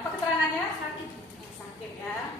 Apa keterangannya? Sakit. Sakit ya.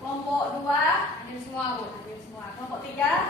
Kelompok 2 hadir semua, Bu. Hadir semua. Kelompok 3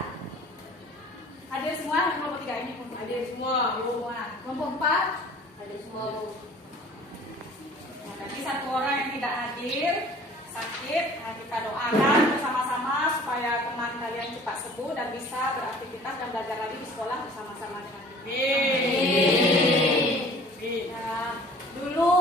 hadir semua. Kelompok 3 ini pun hadir semua, Bu. Kelompok 4 hadir semua, Bu. Nah, tadi satu orang yang tidak hadir sakit. Nah, kita doakan bersama-sama supaya teman kalian cepat sembuh dan bisa beraktivitas dan belajar lagi di sekolah bersama-sama dengan Nah, dulu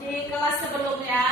di kelas sebelumnya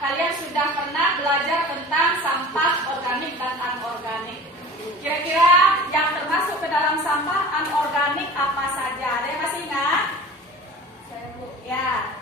kalian sudah pernah belajar tentang sampah organik dan anorganik. Kira-kira yang termasuk ke dalam sampah anorganik apa saja? Ada yang masih ingat? Saya, Bu. Ya,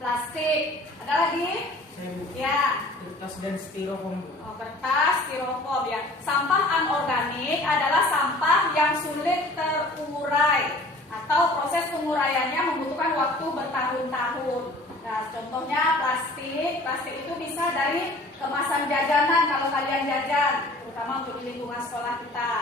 plastik. Ada lagi? Saya, Bu. Ya. Kertas dan styrofoam. Oh, kertas, styrofoam ya. Sampah anorganik adalah sampah yang sulit terurai atau proses penguraiannya membutuhkan waktu bertahun-tahun. Nah, contohnya plastik. Plastik itu bisa dari kemasan jajanan kalau kalian jajan, terutama untuk di lingkungan sekolah kita.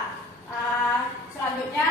Selanjutnya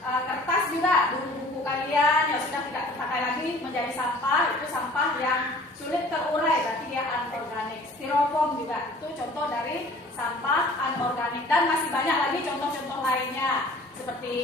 kertas juga, buku-buku kalian yang sudah tidak terpakai lagi menjadi sampah, itu sampah yang sulit terurai, berarti dia anorganik. Styrofoam juga, itu contoh dari sampah anorganik. Dan masih banyak lagi contoh-contoh lainnya, seperti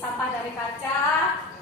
sampah dari kaca,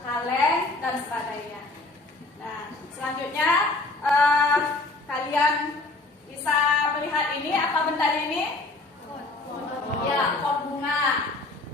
kaleng, dan sebagainya. Nah, selanjutnya kalian bisa melihat ini, apa bendanya ini? Ya, pot bunga.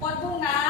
Pot bunga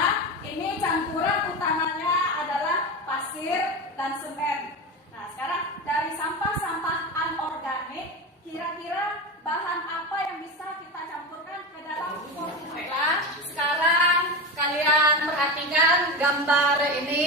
ini campuran utamanya adalah pasir dan semen. Nah, sekarang dari sampah-sampah anorganik, kira-kira bahan apa yang bisa kita campurkan ke dalam pot bunga? Baiklah, sekarang kalian perhatikan gambar ini.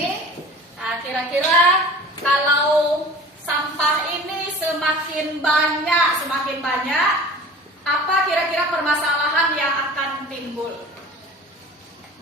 Nah, kira-kira kalau sampah ini semakin banyak, apa kira-kira permasalahan yang akan timbul?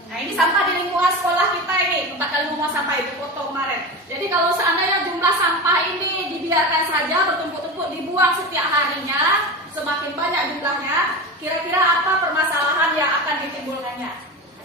Nah, ini sampah di lingkungan sekolah kita ini, tempat kalian membuang sampah itu foto kemarin. Jadi kalau seandainya jumlah sampah ini dibiarkan saja bertumpuk-tumpuk dibuang setiap harinya, semakin banyak jumlahnya, kira-kira apa permasalahan yang akan ditimbulkannya?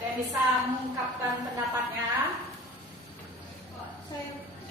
Ada yang bisa mengungkapkan pendapatnya?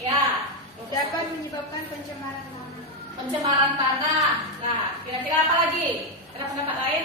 Ya, dapat menyebabkan pencemaran tanah. Pencemaran tanah. Nah, kira-kira apa lagi? Ada pendapat lain?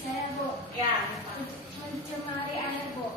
Saya, Bu. Ya, Mencemari air, Bu.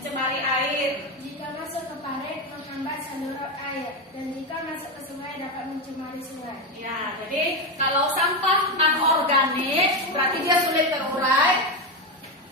mencemari air. Jika masuk ke parit menghambat saluran air, dan jika masuk ke sungai dapat mencemari sungai. Ya, jadi kalau sampah anorganik berarti dia sulit terurai,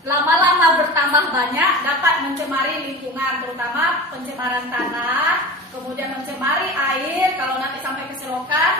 lama-lama bertambah banyak, dapat mencemari lingkungan, terutama pencemaran tanah, kemudian mencemari air. Kalau nanti sampai ke selokan,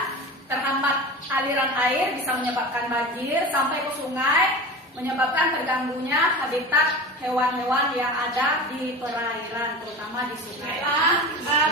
terhambat aliran air, bisa menyebabkan banjir, sampai ke sungai, menyebabkan terganggunya habitat hewan-hewan yang ada di perairan, terutama di sungai.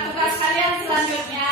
Tugas kalian selanjutnya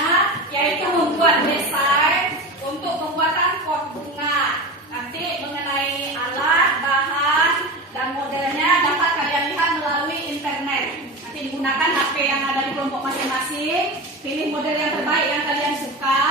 yaitu membuat desain untuk pembuatan pot bunga. Nanti mengenai alat, bahan, dan modelnya dapat kalian lihat melalui internet. Nanti digunakan HP yang ada di kelompok masing-masing, pilih model yang terbaik yang kalian suka.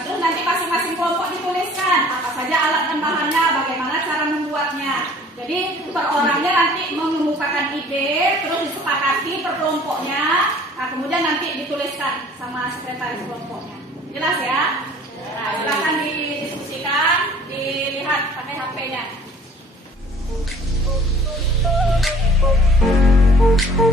Terus nanti masing-masing kelompok dituliskan apa saja alat dan bahannya, bagaimana cara membuatnya. Jadi per orangnya nanti mengemukakan ide, terus disepakati per kelompoknya. Nah, kemudian nanti dituliskan sama sekretaris kelompoknya. Jelas ya? Nah, silakan didiskusikan, dilihat pakai HP-nya.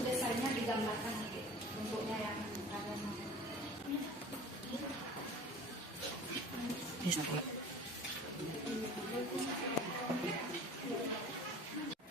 Desainnya digambarkan bentuknya yang kalian mau.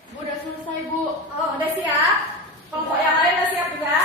Bu, udah selesai, Bu. Oh, udah siap? Kelompok yang lain udah siap juga?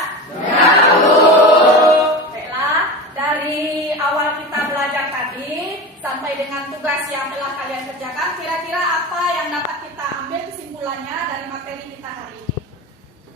Baiklah, dari awal kita belajar tadi sampai dengan tugas yang telah kalian kerjakan, kira-kira apa yang dapat kita ambil kesimpulannya dari materi kita hari ini?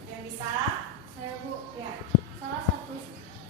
Yang bisa? Saya, Bu. Ya. Salah satu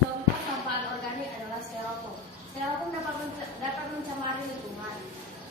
contoh sampah anorganik adalah styrofoam. Styrofoam dapat mencemari lingkungan.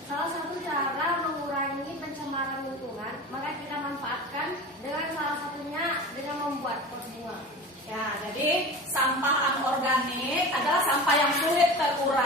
Salah satu cara mengurangi pencemaran lingkungan, maka kita manfaatkan dengan salah satunya dengan membuat pot bunga. Ya, jadi sampah anorganik adalah sampah yang sulit terurai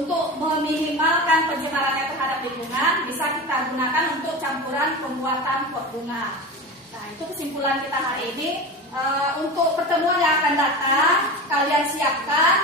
untuk meminimalkan pencemarannya terhadap lingkungan, bisa kita gunakan untuk campuran pembuatan pot bunga. Nah, itu kesimpulan kita hari ini. Untuk pertemuan yang akan datang, kalian siapkan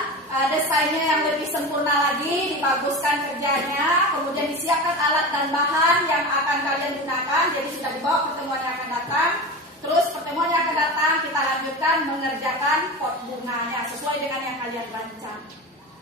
desainnya yang lebih sempurna lagi, dibaguskan kerjanya, kemudian disiapkan alat dan bahan yang akan kalian gunakan. Jadi sudah dibawa pertemuan yang akan datang. Terus pertemuan yang akan datang kita lanjutkan mengerjakan pot bunganya sesuai dengan yang kalian rancang.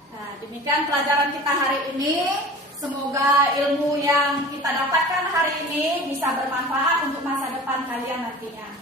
Nah, demikian pelajaran kita hari ini. Semoga ilmu yang kita dapatkan hari ini bisa bermanfaat untuk masa depan kalian nantinya.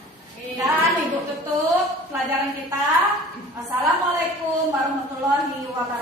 Dan ibu tutup pelajaran kita. Assalamualaikum warahmatullahi wabarakatuh.